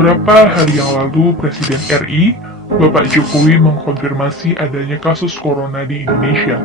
Beberapa hari yang lalu, Presiden RI, Bapak Jokowi mengkonfirmasi adanya kasus corona di Indonesia.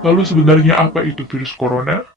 Lalu sebenarnya apa itu virus corona?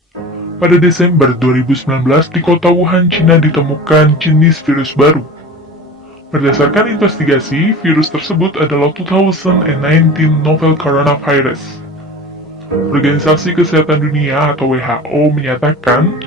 Pada Desember 2019, di kota Wuhan, Cina ditemukan jenis virus baru. Berdasarkan investigasi, virus tersebut adalah 2019 novel coronavirus. Organisasi Kesehatan Dunia atau WHO menyatakan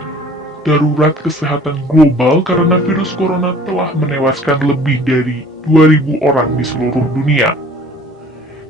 darurat kesehatan global karena virus corona telah menewaskan lebih dari 2.000 orang di seluruh dunia.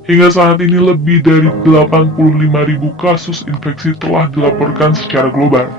Hingga saat ini lebih dari 85.000 kasus infeksi telah dilaporkan secara global.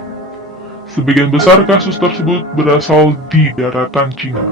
Sebagian besar kasus tersebut berasal di daratan Cina.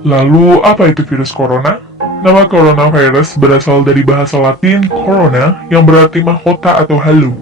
Lalu, apa itu virus corona? Nama coronavirus berasal dari bahasa Latin corona yang berarti mahkota atau halo.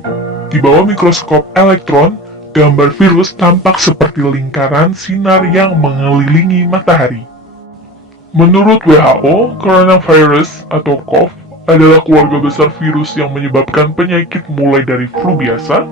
Di bawah mikroskop elektron, gambar virus tampak seperti lingkaran sinar yang mengelilingi matahari. Menurut WHO, coronavirus atau COV adalah keluarga besar virus yang menyebabkan penyakit mulai dari flu biasa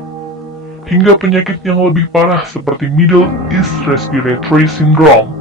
hingga penyakit yang lebih parah seperti Middle East Respiratory Syndrome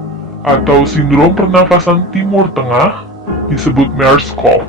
atau sindrom pernafasan Timur Tengah disebut MERS-CoV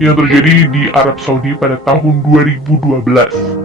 yang terjadi di Arab Saudi pada tahun 2012.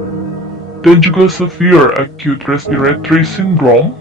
Dan juga Severe Acute Respiratory Syndrome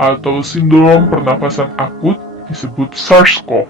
atau sindrom pernafasan akut disebut SARS-CoV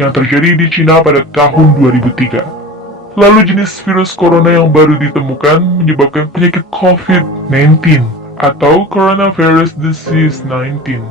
yang terjadi di Cina pada tahun 2003. Lalu jenis virus corona yang baru ditemukan menyebabkan penyakit COVID-19 atau Coronavirus Disease 19.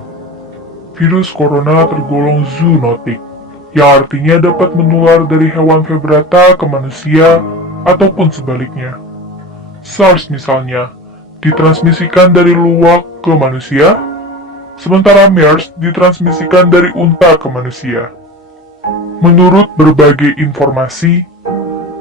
Virus corona tergolong zoonotik, yang artinya dapat menular dari hewan vertebrata ke manusia ataupun sebaliknya. SARS misalnya, ditransmisikan dari luwak ke manusia, sementara MERS ditransmisikan dari unta ke manusia. Menurut berbagai informasi,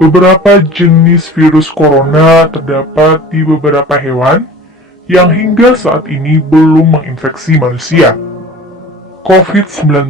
beberapa jenis virus corona terdapat di beberapa hewan yang hingga saat ini belum menginfeksi manusia. COVID-19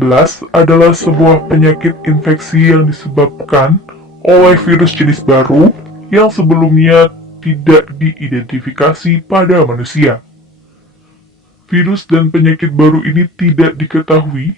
adalah sebuah penyakit infeksi yang disebabkan oleh virus jenis baru yang sebelumnya tidak diidentifikasi pada manusia. Virus dan penyakit baru ini tidak diketahui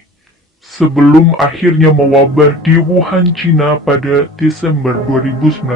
sebelum akhirnya mewabah di Wuhan, Cina pada Desember 2019.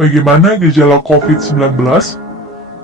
Bagaimana gejala COVID-19?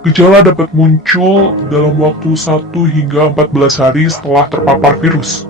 Gejala dapat muncul dalam waktu 1 hingga 14 hari setelah terpapar virus.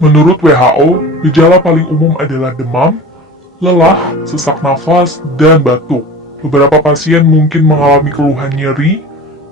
Menurut WHO, gejala paling umum adalah demam, lelah, sesak nafas, dan batuk. Beberapa pasien mungkin mengalami keluhan nyeri,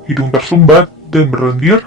hidung tersumbat dan berlendir,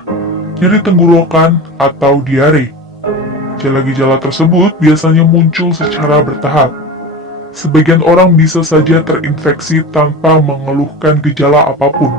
nyeri tenggorokan, atau diare. Gejala-gejala tersebut biasanya muncul secara bertahap. Sebagian orang bisa saja terinfeksi tanpa mengeluhkan gejala apapun.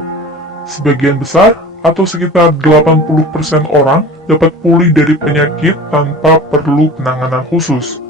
Sebagian besar, atau sekitar 80% orang, dapat pulih dari penyakit tanpa perlu penanganan khusus.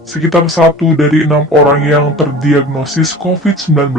Sekitar 1 dari 6 orang yang terdiagnosis COVID-19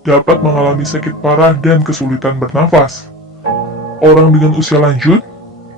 dapat mengalami sakit parah dan kesulitan bernafas. Orang dengan usia lanjut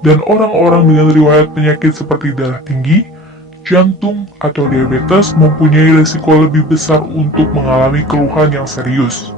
dan orang-orang dengan riwayat penyakit seperti darah tinggi, jantung, atau diabetes mempunyai risiko lebih besar untuk mengalami keluhan yang serius.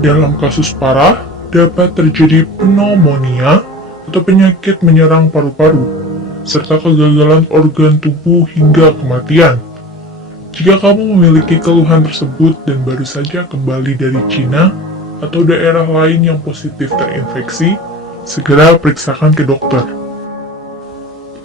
Dalam kasus parah, dapat terjadi pneumonia atau penyakit menyerang paru-paru, serta kegagalan organ tubuh hingga kematian. Jika kamu memiliki keluhan tersebut dan baru saja kembali dari Cina atau daerah lain yang positif terinfeksi, segera periksakan ke dokter.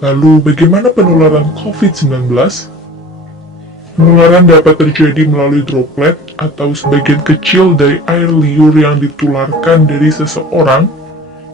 Lalu, bagaimana penularan COVID-19? Penularan dapat terjadi melalui droplet atau sebagian kecil dari air liur yang ditularkan dari seseorang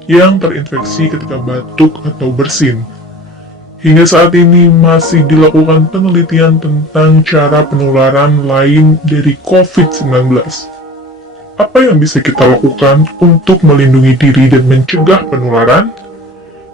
yang terinfeksi ketika batuk atau bersin. Hingga saat ini masih dilakukan penelitian tentang cara penularan lain dari COVID-19. Apa yang bisa kita lakukan untuk melindungi diri dan mencegah penularan?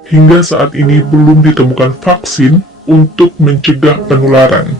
Hingga saat ini belum ditemukan vaksin untuk mencegah penularan.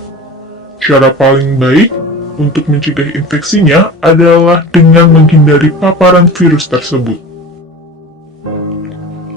Cara paling baik untuk mencegah infeksinya adalah dengan menghindari paparan virus tersebut.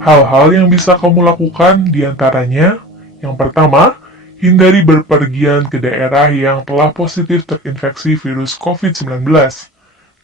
Hal-hal yang bisa kamu lakukan diantaranya, yang pertama, hindari berpergian ke daerah yang telah positif terinfeksi virus COVID-19.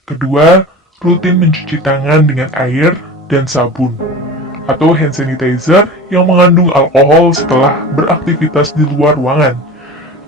Kedua, rutin mencuci tangan dengan air, dan sabun, atau hand sanitizer yang mengandung alkohol setelah beraktivitas di luar ruangan.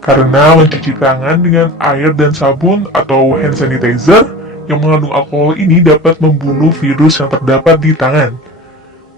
Karena mencuci tangan dengan air dan sabun atau hand sanitizer yang mengandung alkohol ini dapat membunuh virus yang terdapat di tangan.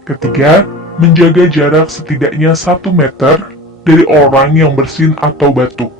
Ketiga, menjaga jarak setidaknya 1 meter dari orang yang bersin atau batuk.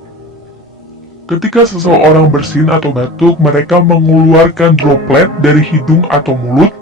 Ketika seseorang bersin atau batuk, mereka mengeluarkan droplet dari hidung atau mulut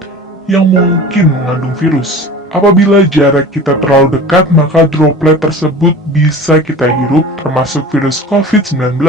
yang mungkin mengandung virus. Apabila jarak kita terlalu dekat, maka droplet tersebut bisa kita hirup, termasuk virus COVID-19,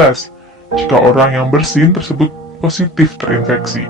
jika orang yang bersin tersebut positif terinfeksi.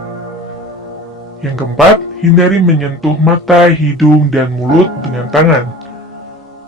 Yang keempat, hindari menyentuh mata, hidung, dan mulut dengan tangan.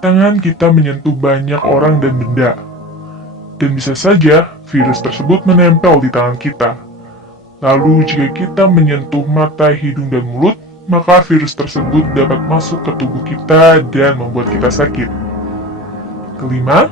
Tangan kita menyentuh banyak orang dan benda, dan bisa saja virus tersebut menempel di tangan kita. Lalu jika kita menyentuh mata, hidung, dan mulut, maka virus tersebut dapat masuk ke tubuh kita dan membuat kita sakit. Kelima,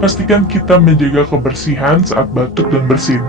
pastikan kita menjaga kebersihan saat batuk dan bersin,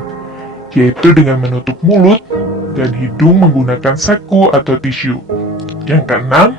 yaitu dengan menutup mulut dan hidung menggunakan saku atau tisu. Yang keenam,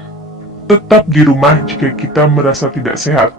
tetap di rumah jika kita merasa tidak sehat.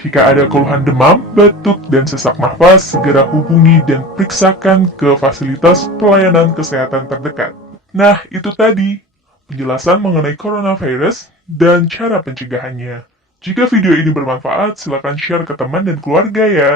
Jika ada keluhan demam, batuk, dan sesak nafas, segera hubungi dan periksakan ke fasilitas pelayanan kesehatan terdekat. Nah, itu tadi penjelasan mengenai coronavirus dan cara pencegahannya. Jika video ini bermanfaat, silakan share ke teman dan keluarga ya.